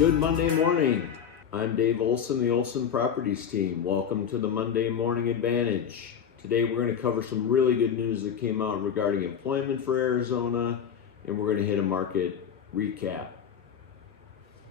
Good Monday morning. I'm Dave Olson, the Olson Properties team. Welcome to the Monday Morning Advantage. Today we're going to cover some really good news that came out regarding employment for Arizona, and we're going to hit a market recap.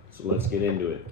So let's get into it.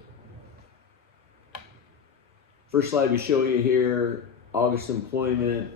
First slide we show you here, August employment.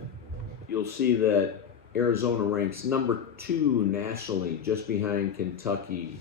You'll see that Arizona ranks number 2 nationally, just behind Kentucky,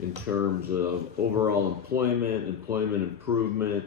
in terms of overall employment improvement.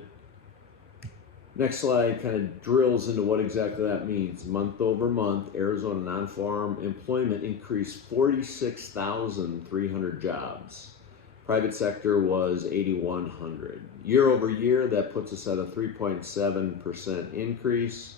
Next slide kind of drills into what exactly that means. Month over month, Arizona non-farm employment increased 46,300 jobs. Private sector was 8,100. Year over year, that puts us at a 3.7% increase,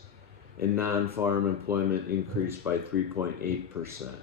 and non-farm employment increased by 3.8%.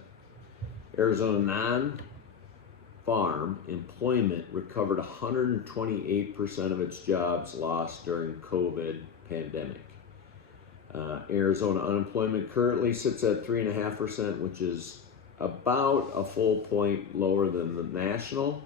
Arizona non-farm employment recovered 128% of its jobs lost during COVID pandemic. Arizona unemployment currently sits at 3.5%, which is about a full point lower than the national.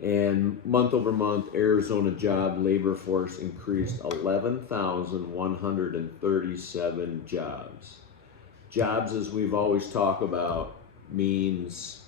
And month over month, Arizona job labor force increased 11,137 jobs. Jobs, as we've always talked about, means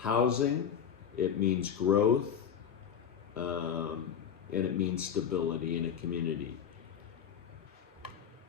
housing, it means growth, and it means stability in a community.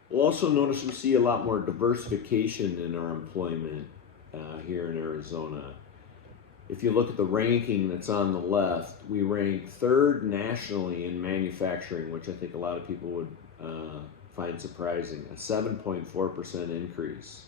We'll also notice we see a lot more diversification in our employment here in Arizona. If you look at the ranking that's on the left, we rank 3rd nationally in manufacturing, which I think a lot of people would find surprising, a 7.4% increase.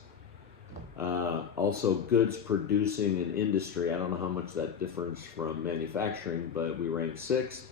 Also goods producing and industry, I don't know how much that differs from manufacturing, but we rank 6th.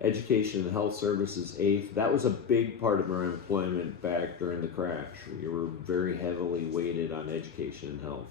Education and health services 8th. That was a big part of our employment back during the crash. We were very heavily weighted on education and health.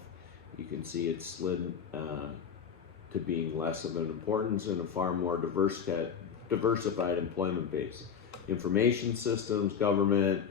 You can see it slid to being less of an importance and a far more diversified employment base. Information systems, government,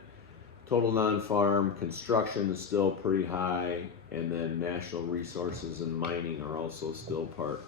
total non-farm, construction is still pretty high, and then natural resources and mining are also still part.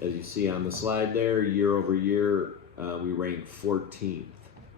As you see on the slide there, year over year, we rank 14th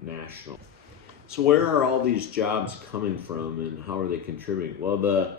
national. So where are all these jobs coming from and how are they contributing? Well, the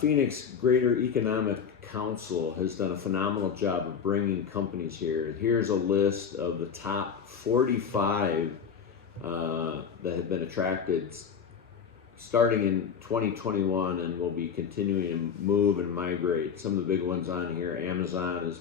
Phoenix Greater Economic Council has done a phenomenal job of bringing companies here. Here's a list of the top 45 that have been attracted starting in 2021 and will be continuing to move and migrate. Some of the big ones on here, Amazon has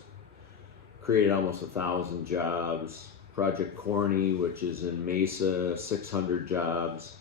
created almost 1,000 jobs. Project Corny, which is in Mesa, 600 jobs.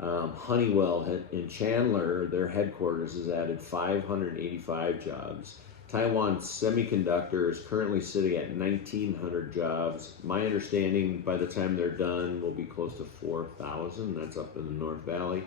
Honeywell in Chandler, their headquarters, has added 585 jobs. Taiwan Semiconductor is currently sitting at 1,900 jobs. My understanding, by the time they're done, will be close to 4,000. That's up in the North Valley.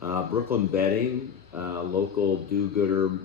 Brooklyn Bedding, local do-gooder,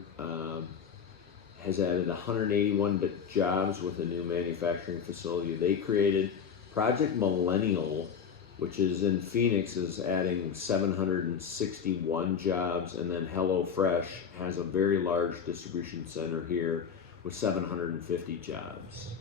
has added 181 jobs with a new manufacturing facility they created. Project Millennial, which is in Phoenix, is adding 761 jobs, and then HelloFresh has a very large distribution center here with 750 jobs.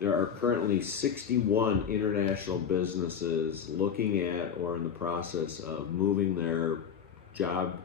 There are currently 61 international businesses looking at or in the process of moving their job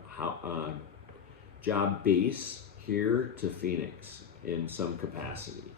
base here to Phoenix in some capacity.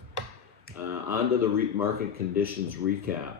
On to the market conditions recap.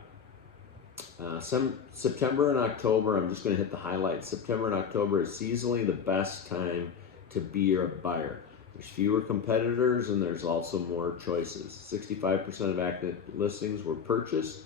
September and October, I'm just going to hit the highlights. September and October is seasonally the best time to be a buyer. There's fewer competitors and there's also more choices. 65% of active listings were purchased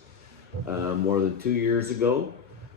more than 2 years ago.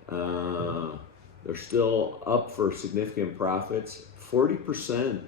They're still up for significant profits. 40%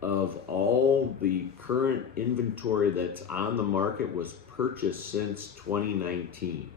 of all the current inventory that's on the market was purchased since 2019.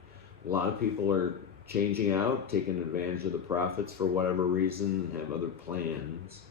A lot of people are changing out, taking advantage of the profits for whatever reason, and have other plans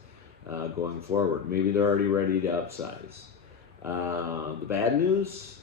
going forward. Maybe they're already ready to upsize. The bad news,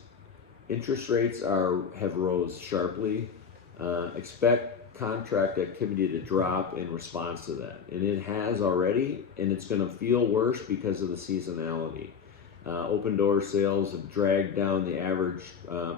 interest rates have rose sharply. Expect contract activity to drop in response to that. And it has already, and it's going to feel worse because of the seasonality. Open door sales have dragged down the average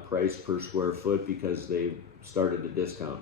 price per square foot because they started to discount.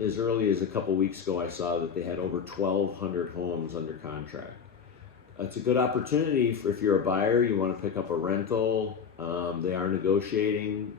As early as a couple weeks ago, I saw that they had over 1,200 homes under contract. It's a good opportunity for if you're a buyer, you want to pick up a rental. They are negotiating.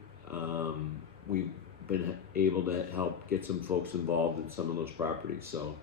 We've been able to help get some folks involved in some of those properties, so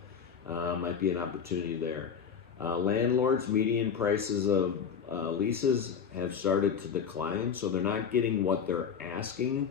might be an opportunity there. Landlords' median prices of leases have started to decline, so they're not getting what they're asking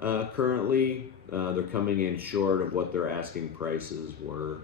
currently. They're coming in short of what their asking prices were,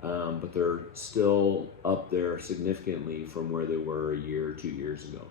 but they're still up there significantly from where they were a year or 2 years ago.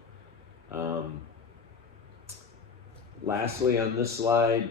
Lastly, on this slide,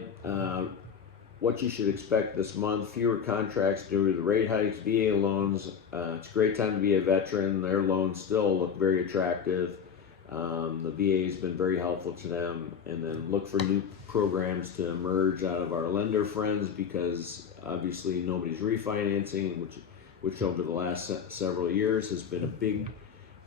what you should expect this month: fewer contracts due to the rate hikes, VA loans. It's a great time to be a veteran. Their loans still look very attractive. The VA has been very helpful to them. And then look for new programs to emerge out of our lender friends, because obviously nobody's refinancing, which over the last several years has been a big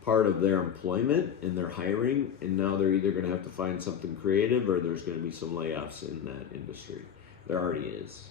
part of their employment and their hiring. And now they're either going to have to find something creative, or there's going to be some layoffs in that industry. There already is,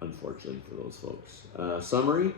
unfortunately for those folks. Summary: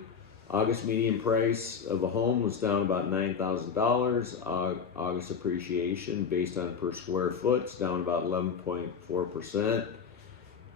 August median price of a home was down about $9,000. August appreciation based on per square foot is down about 11.4%.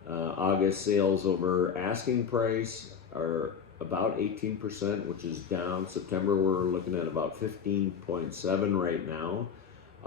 August sales over asking price are about 18%, which is down. September, we're looking at about 15.7 right now.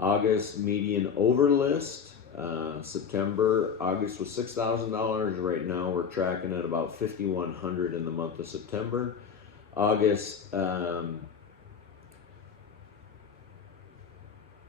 August median over list. August was $6,000. Right now we're tracking at about $5,100 in the month of September. August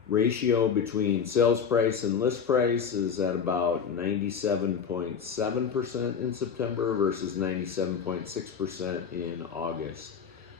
ratio between sales price and list price is at about 97.7% in September versus 97.6% in August.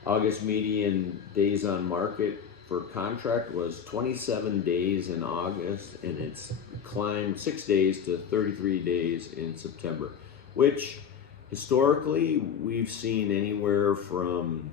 August median days on market for contract was 27 days in August, and it's climbed 6 days to 33 days in September, which historically we've seen anywhere from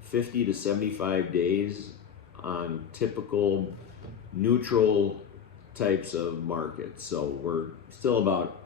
50 to 75 days on typical neutral types of markets. So we're still about,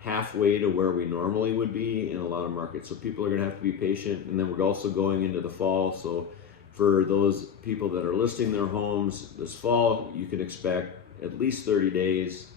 halfway to where we normally would be in a lot of markets. So people are going to have to be patient, and then we're also going into the fall. So for those people that are listing their homes this fall, you can expect at least 30 days,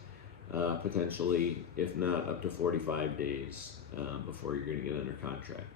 potentially, if not up to 45 days before you're going to get under contract.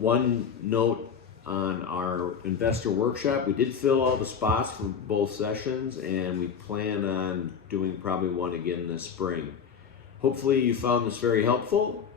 One note on our investor workshop: we did fill all the spots for both sessions, and we plan on doing probably one again this spring. Hopefully you found this very helpful.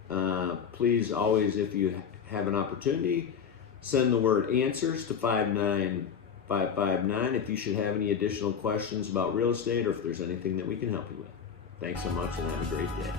Please always, if you have an opportunity, send the word answers to 59559 if you should have any additional questions about real estate, or if there's anything that we can help you with. Thanks so much, and have a great day.